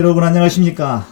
여러분 안녕하십니까?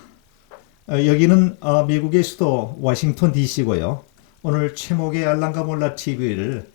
여기는 미국의 수도 워싱턴 DC고요. 오늘 최목의 알랑가 몰라 TV를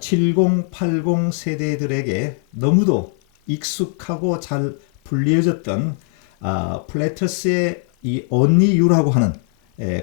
7080 세대들에게 너무도 익숙하고 잘 불리어졌던 플래터스의 이 Only You라고 하는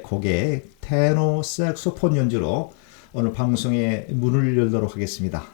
곡의 테너 색소폰 연주로 오늘 방송에 문을 열도록 하겠습니다.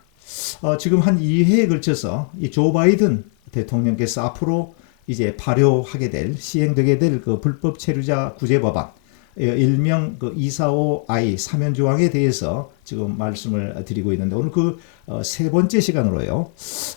지금 한 2회에 걸쳐서 이 조 바이든 대통령께서 앞으로 이제 발효하게 될 시행되게 될 그 불법 체류자 구제 법안 일명 그 245I 사면 조항에 대해서 지금 말씀을 드리고 있는데 오늘 그 세 번째 시간으로요.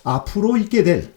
앞으로 있게 될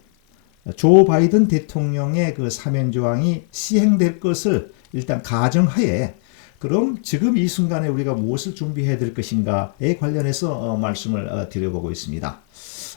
조 바이든 대통령의 그 사면 조항이 시행될 것을 일단 가정하에 그럼 지금 이 순간에 우리가 무엇을 준비해야 될 것인가에 관련해서 말씀을 드려보고 있습니다.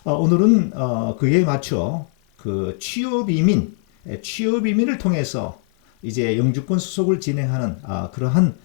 오늘은 그에 맞춰 그 취업 이민을 통해서 이제 영주권 수속을 진행하는 그러한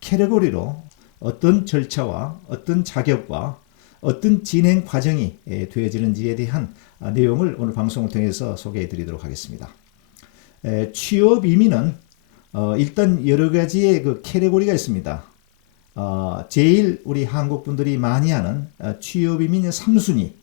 캐테고리로 어떤 절차와 어떤 자격과 어떤 진행 과정이 되어지는지에 대한 내용을 오늘 방송을 통해서 소개해 드리도록 하겠습니다. 취업 이민은 일단 여러 가지의 그 캐테고리가 있습니다. 제일 우리 한국 분들이 많이 하는 취업 이민의 3순위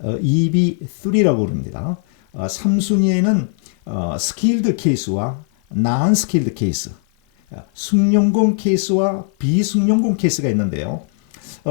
EB3라고 부릅니다. 3순위에는 스킬드 케이스와 non 스킬드 케이스, 숙련공 케이스와 비숙련공 케이스가 있는데요.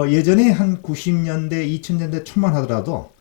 예전에 한 90년대, 2000년대 초만 하더라도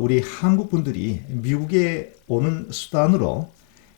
우리 한국 분들이 미국에 오는 수단으로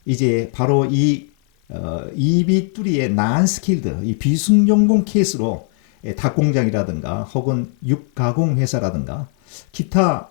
이제 바로 이 EB3의 non 스킬드, 이 비숙련공 케이스로 닭공장이라든가 혹은 육가공 회사라든가 기타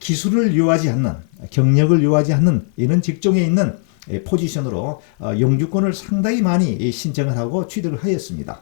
기술을 요하지 않는 경력을 요하지 않는 이런 직종에 있는 포지션으로 영주권을 상당히 많이 신청을 하고 취득을 하였습니다.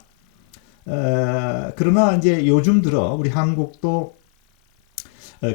그러나 이제 요즘 들어 우리 한국도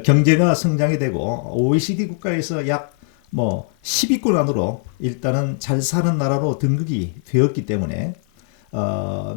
경제가 성장이 되고 OECD 국가에서 약 뭐 10위권 안으로 일단은 잘 사는 나라로 등극이 되었기 때문에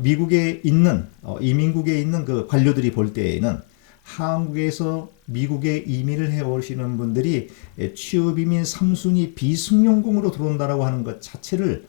미국에 있는 이민국에 있는 그 관료들이 볼 때에는 한국에서 미국에 이민을 해 오시는 분들이 취업이민 3순위 비숙련공으로 들어온다라고 하는 것 자체를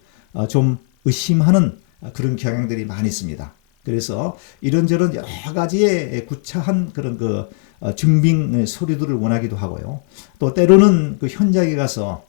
좀 의심하는 그런 경향들이 많이 있습니다. 그래서 이런저런 여러 가지의 구차한 그런 그 증빙 서류들을 원하기도 하고요. 또 때로는 그 현장에 가서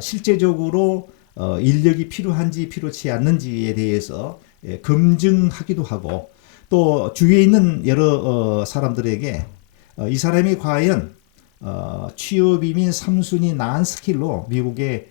실제적으로 인력이 필요한지 필요치 않는지에 대해서 검증하기도 하고 또 주위에 있는 여러 사람들에게 이 사람이 과연 취업 이민 3순위 난 스킬로 미국에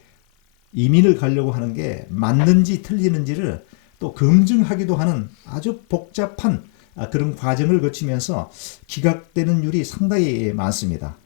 이민을 가려고 하는 게 맞는지 틀리는지를 또 검증하기도 하는 아주 복잡한 그런 과정을 거치면서 기각되는 율이 상당히 많습니다.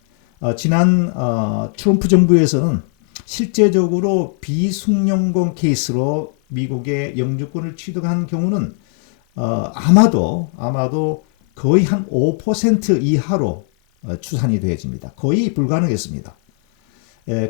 지난 트럼프 정부에서는 실제적으로 비숙련공 케이스로 미국의 영주권을 취득한 경우는 아마도 거의 한 5% 이하로 추산이 되어집니다. 거의 불가능했습니다.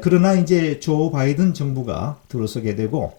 그러나 이제 조 바이든 정부가 들어서게 되고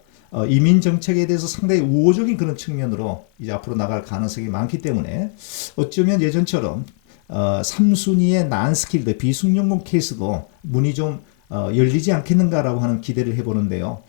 이민 정책에 대해서 상당히 우호적인 그런 측면으로 이제 앞으로 나갈 가능성이 많기 때문에 어쩌면 예전처럼 3순위의 난스킬드 비숙련공 케이스도 문이 좀 열리지 않겠는가라고 하는 기대를 해보는데요.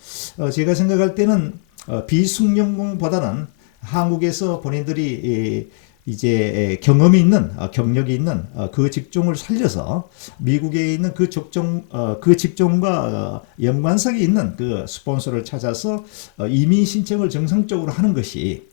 제가 생각할 때는 비숙련공보다는 한국에서 본인들이 이제 경험이 있는 경력이 있는 그 직종을 살려서 미국에 있는 그 직종과 연관성이 있는 그 스폰서를 찾아서 이민 신청을 정상적으로 하는 것이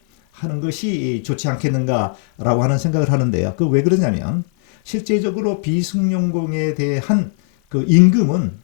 좋지 않겠는가라고 하는 생각을 하는데요. 그 왜 그러냐면 실제적으로 비숙련공에 대한 그 임금은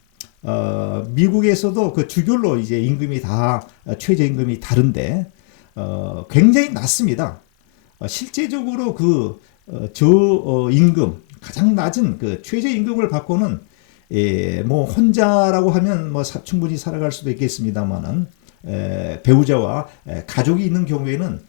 미국에서도 그 주별로 이제 임금이 다 최저임금이 다른데 굉장히 낮습니다. 실제적으로 그 저임금 가장 낮은 그 최저임금을 받고는 뭐 혼자라고 하면 뭐 충분히 살아갈 수도 있겠습니다만은 배우자와 가족이 있는 경우에는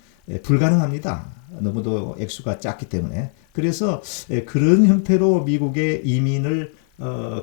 불가능합니다. 너무도 액수가 작기 때문에. 그래서 그런 형태로 미국의 이민을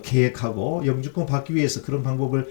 계획하고 영주권 받기 위해서 그런 방법을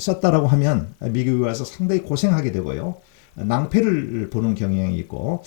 썼다라고 하면 미국에 와서 상당히 고생하게 되고요. 낭패를 보는 경향이 있고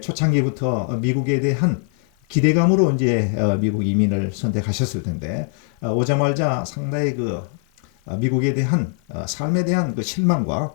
초창기부터 미국에 대한 기대감으로 이제 미국 이민을 선택하셨을 텐데 오자마자 상당히 그 미국에 대한 삶에 대한 그 실망과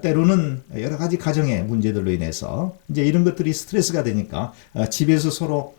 때로는 여러 가지 가정의 문제들로 인해서 이제 이런 것들이 스트레스가 되니까 집에서 서로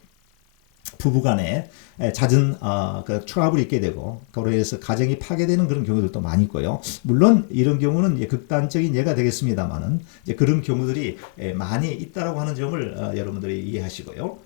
부부간에 잦은 그 트러블이 있게 되고 그로 인해서 가정이 파괴되는 그런 경우들도 많이 있고요. 물론 이런 경우는 이제 극단적인 예가 되겠습니다만은 이제 그런 경우들이 많이 있다라고 하는 점을 여러분들이 이해하시고요.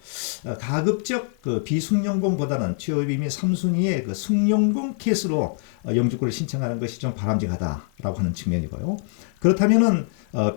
가급적 그 비숙련공보다는 취업이 및 3순위의 그 숙련공 케이스로 영주권을 신청하는 것이 좀 바람직하다라고 하는 측면이고요. 그렇다면은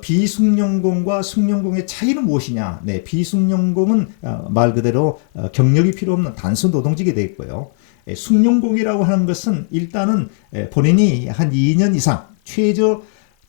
비숙련공과 숙련공의 차이는 무엇이냐? 네, 비숙련공은 말 그대로 경력이 필요 없는 단순 노동직이 되겠고요. 숙련공이라고 하는 것은 일단은 본인이 한 2년 이상,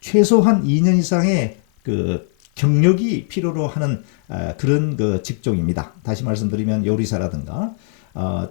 최소한 2년 이상의 그 경력이 필요로 하는 그런 그 직종입니다. 다시 말씀드리면 요리사라든가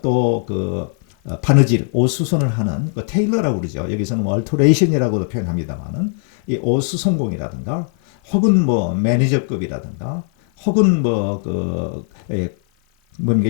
또 그 바느질, 옷 수선을 하는 그 테일러라고 그러죠. 여기서는 얼터레이션이라고도 표현합니다만은 이 옷 수선공이라든가 혹은 뭐 매니저급이라든가 혹은 뭡니까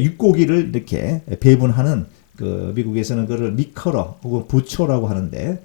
육고기를 이렇게 배분하는 그 미국에서는 그걸 미커러 혹은 부초라고 하는데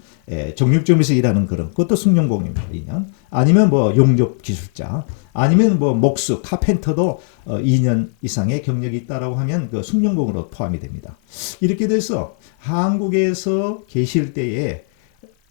정육점에서 일하는 그런 그것도 숙련공이면 아니면 뭐 용접 기술자 아니면 뭐 목수 카펜터도 2년 이상의 경력이 있다라고 하면 그 숙련공으로 포함이 됩니다. 이렇게 돼서 한국에서 계실 때에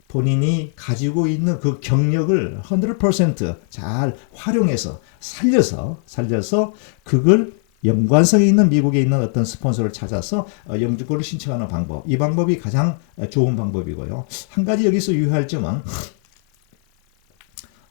본인이 가지고 있는 그 경력을 100%잘 활용해서 살려서 그걸 연관성이 있는 미국에 있는 어떤 스폰서를 찾아서 영주권을 신청하는 방법. 이 방법이 가장 좋은 방법이고요. 한 가지 여기서 유의할 점은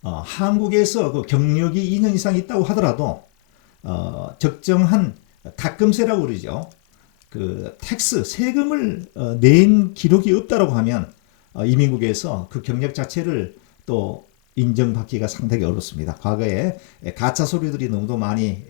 한국에서 그 경력이 2년 이상 있다고 하더라도 적정한 가끔세라고 그러죠. 그 텍스 세금을 낸 기록이 없다라고 하면 이민국에서 그 경력 자체를 또 인정받기가 상당히 어렵습니다. 과거에 가짜 서류들이 너무도 많이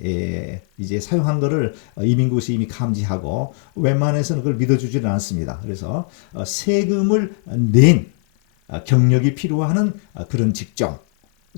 이제 사용한 거를 이민국에서 이미 감지하고 웬만해서는 그걸 믿어주지는 않습니다. 그래서 세금을 낸 경력이 필요한 그런 직종,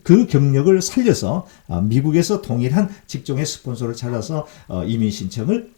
그 경력을 살려서 미국에서 동일한 직종의 스폰서를 찾아서 이민 신청을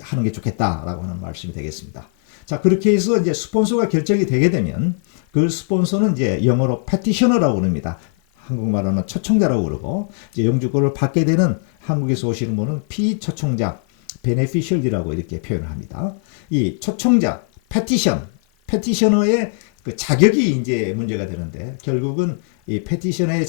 하는 게 좋겠다라고 하는 말씀이 되겠습니다. 자, 그렇게 해서 이제 스폰서가 결정이 되게 되면 그 스폰서는 이제 영어로 패티셔너라고 그럽니다. 한국말로는 초청자라고 그러고 이제 영주권을 받게 되는 한국에서 오시는 분은 피초청자, 베네피셜이라고 이렇게 표현을 합니다. 이 초청자, 패티셔너의 그 자격이 이제 문제가 되는데 결국은 이 패티셔너의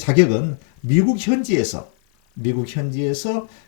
자격은 미국 현지에서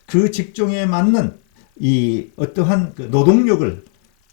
그 직종에 맞는 이 어떠한 그 노동력을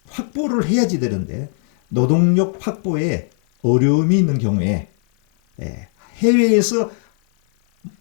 확보를 해야지 되는데 노동력 확보에 어려움이 있는 경우에 해외에서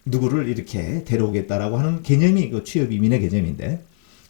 누구를 이렇게 데려오겠다라고 하는 개념이 그 취업 이민의 개념인데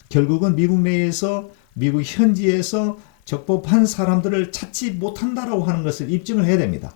결국은 미국 내에서 미국 현지에서 적법한 사람들을 찾지 못한다라고 하는 것을 입증을 해야 됩니다.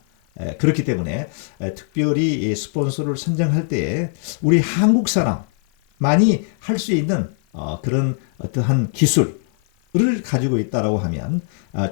그렇기 때문에 특별히 스폰서를 선정할 때에 우리 한국 사람만이 할 수 있는 그런 어떠한 기술을 가지고 있다라고 하면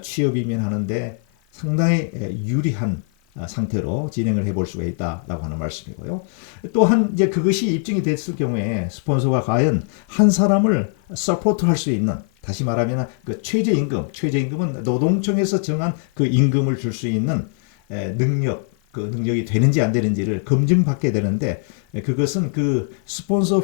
취업 이민하는데 상당히 유리한 상태로 진행을 해볼 수가 있다라고 하는 말씀이고요. 또한 이제 그것이 입증이 됐을 경우에 스폰서가 과연 한 사람을 서포트할 수 있는 다시 말하면 그 최저임금은 노동청에서 정한 그 임금을 줄 수 있는 그 능력이 되는지 안 되는지를 검증받게 되는데 그것은 그 스폰서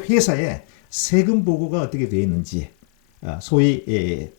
회사의 세금 보고가 어떻게 되어 있는지 소위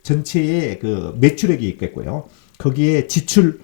전체의 그 매출액이 있겠고요. 거기에 지출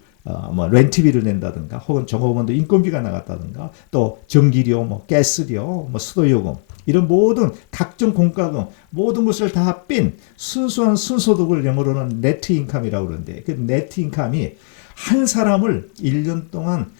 뭐 렌트비를 낸다든가 혹은 종업원도 인건비가 나갔다든가 또 전기료, 뭐 가스료, 뭐 수도요금 이런 모든 각종 공과금 모든 것을 다 뺀 순수한 순소득을 영어로는 네트 인컴이라고 그러는데 그 네트 인컴이 한 사람을 1년 동안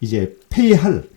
이제 페이할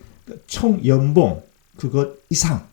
총 연봉 그 이상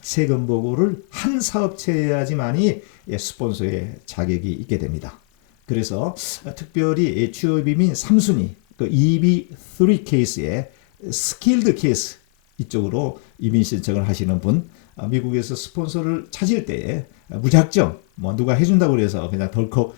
세금 보고를 한 사업체에 해야지만이 스폰서의 자격이 있게 됩니다. 그래서 특별히 취업이민 3순위 그 EB3 케이스에 스킬드 케이스 이쪽으로 이민 신청을 하시는 분 미국에서 스폰서를 찾을 때에 무작정 뭐 누가 해준다고 그래서 그냥 덜컥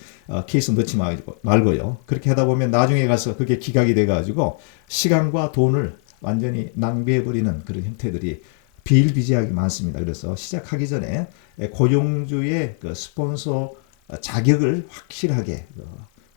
케이스 넣지 말고요. 그렇게 하다 보면 나중에 가서 그게 기각이 돼가지고 시간과 돈을 완전히 낭비해버리는 그런 형태들이 비일비재하게 많습니다. 그래서 시작하기 전에 고용주의 그 스폰서 자격을 확실하게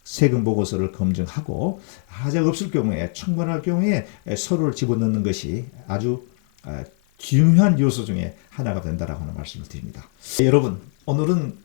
세금 보고서를 검증하고 하자가 없을 경우에 충분할 경우에 서로를 집어넣는 것이 아주 중요한 요소 중에 하나가 된다라고 하는 말씀을 드립니다. 여러분 오늘은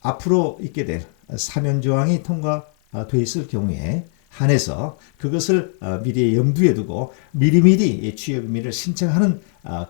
앞으로 있게 될 사면 조항이 통과되어 있을 경우에 한해서 그것을 미리 염두에 두고 미리미리 취업 이민을 신청하는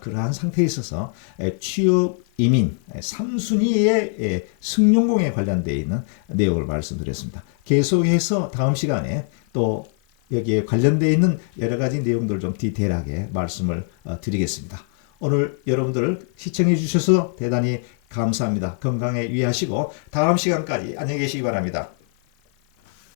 그러한 상태에 있어서 취업 이민 3순위의 승용공에 관련되어 있는 내용을 말씀드렸습니다. 계속해서 다음 시간에 또 여기에 관련되어 있는 여러 가지 내용들을 좀 디테일하게 말씀을 드리겠습니다. 오늘 여러분들 시청해 주셔서 대단히 감사합니다. 건강에 유의하시고 다음 시간까지 안녕히 계시기 바랍니다.